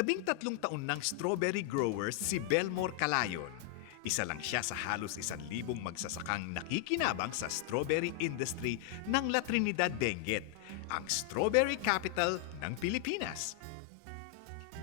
13 taon ng strawberry grower si Belmore Calayon. Isa lang siya sa halos 1,000 magsasakang nakikinabang sa strawberry industry ng La Trinidad, Benguet, ang strawberry capital ng Pilipinas.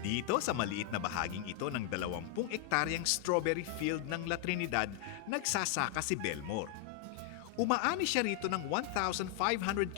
Dito sa maliit na bahaging ito ng 20 ektaryang strawberry field ng La Trinidad, nagsasaka si Belmore. Umaani siya rito ng 1,500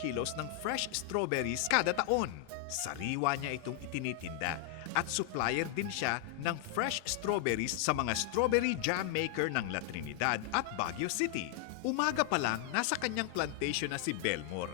kilos ng fresh strawberries kada taon. Sariwa niya itong itinitinda at supplier din siya ng fresh strawberries sa mga strawberry jam maker ng La Trinidad at Baguio City. Umaga pa lang, nasa kanyang plantation na si Belmore.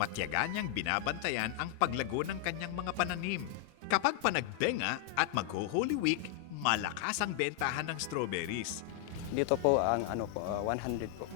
Matyaga niyang binabantayan ang paglago ng kanyang mga pananim. Kapag panagbenga at mag-Holy Week, malakas ang bentahan ng strawberries. Dito po ang 100 po.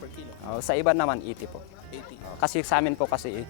Per kilo? Sa iba naman 80 po. 80. Kasi sa amin po kasi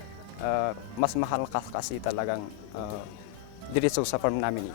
mas mahal kasi talagang diretso sa farm namin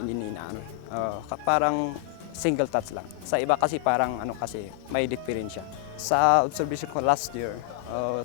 parang single touch lang. Sa iba kasi parang kasi may diferensya. Sa observation ko last year,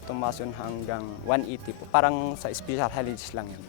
tumaas yun hanggang 180 po. Parang sa special holidays lang yun.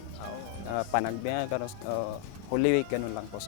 Panagbenga, Holy Week, ganun lang po.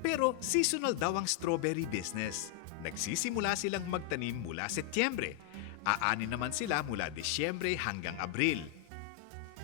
Pero seasonal daw ang strawberry business. Nagsisimula silang magtanim mula Setyembre. Aani naman sila mula Disyembre hanggang Abril.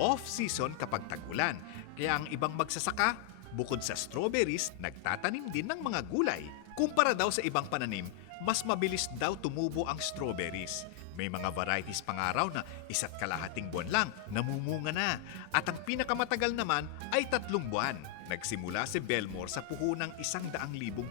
Off-season kapag tag-ulan, kaya ang ibang magsasaka, bukod sa strawberries, nagtatanim din ng mga gulay. Kumpara daw sa ibang pananim, mas mabilis daw tumubo ang strawberries. May mga varieties pang araw na 1.5 buwan lang, namumunga na. At ang pinakamatagal naman ay 3 buwan. Nagsimula si Belmore sa puhunang 100,000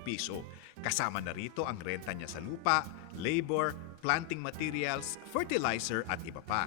piso. Kasama na rito ang renta niya sa lupa, labor, planting materials, fertilizer at iba pa.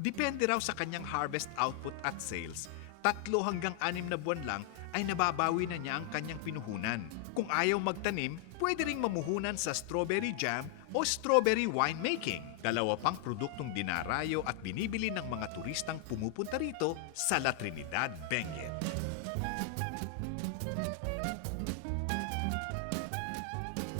Depende raw sa kanyang harvest output at sales. 3 hanggang 6 na buwan lang ay nababawi na niya ang kanyang pinuhunan. Kung ayaw magtanim, pwede ring mamuhunan sa strawberry jam o strawberry winemaking. 2 pang produktong dinarayo at binibili ng mga turistang pumupunta rito sa La Trinidad, Benguet.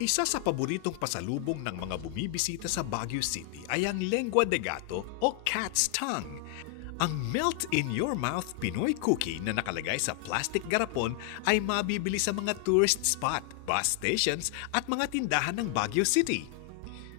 Isa sa paboritong pasalubong ng mga bumibisita sa Baguio City ay ang lengua de gato o cat's tongue. Ang melt-in-your-mouth Pinoy cookie na nakalagay sa plastic garapon ay mabibili sa mga tourist spot, bus stations at mga tindahan ng Baguio City.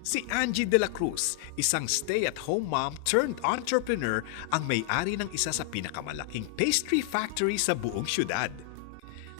Si Angie De La Cruz, isang stay-at-home mom turned entrepreneur, ang may-ari ng isa sa pinakamalaking pastry factory sa buong syudad.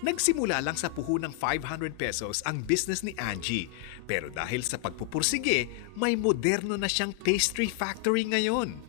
Nagsimula lang sa puhunang 500 pesos ang business ni Angie. Pero dahil sa pagpupursige, may moderno na siyang pastry factory ngayon.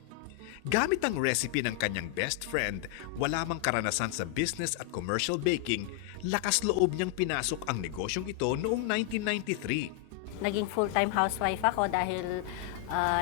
Gamit ang recipe ng kanyang best friend, wala mang karanasan sa business at commercial baking, lakas loob niyang pinasok ang negosyong ito noong 1993. Naging full-time housewife ako dahil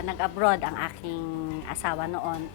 nag-abroad ang aking asawa noon.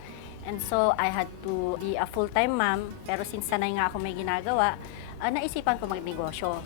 And so I had to be a full-time mom, pero since sanay nga ako may ginagawa, naisipan ko magnegosyo.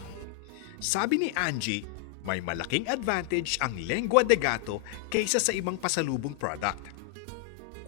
Sabi ni Angie, may malaking advantage ang lengua de gato kaysa sa ibang pasalubong product.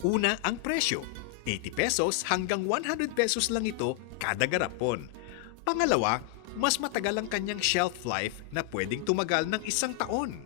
Una, ang presyo. 80 pesos hanggang 100 pesos lang ito kada garapon. Pangalawa, mas matagal ang kanyang shelf life na pwedeng tumagal ng 1 taon.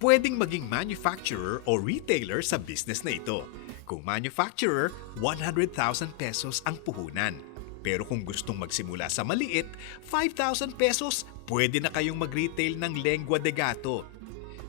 Pwedeng maging manufacturer o retailer sa business na ito. Kung manufacturer, 100,000 pesos ang puhunan. Pero kung gustong magsimula sa maliit, 5,000 pesos, pwede na kayong mag-retail ng lengua de gato.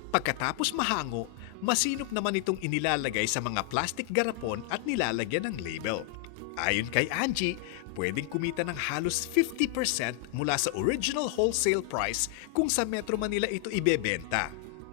Pagkatapos mahango, masinop naman itong inilalagay sa mga plastic garapon at nilalagyan ng label. Ayon kay Angie, pwedeng kumita ng halos 50% mula sa original wholesale price kung sa Metro Manila ito ibebenta.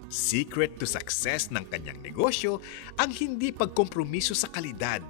Secret to success ng kanyang negosyo ang hindi pagkompromiso sa kalidad.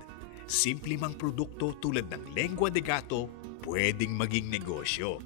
Simple mang produkto tulad ng lengua de gato, pwedeng maging negosyo.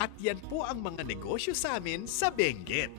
At yan po ang mga negosyo sa amin sa Benguet.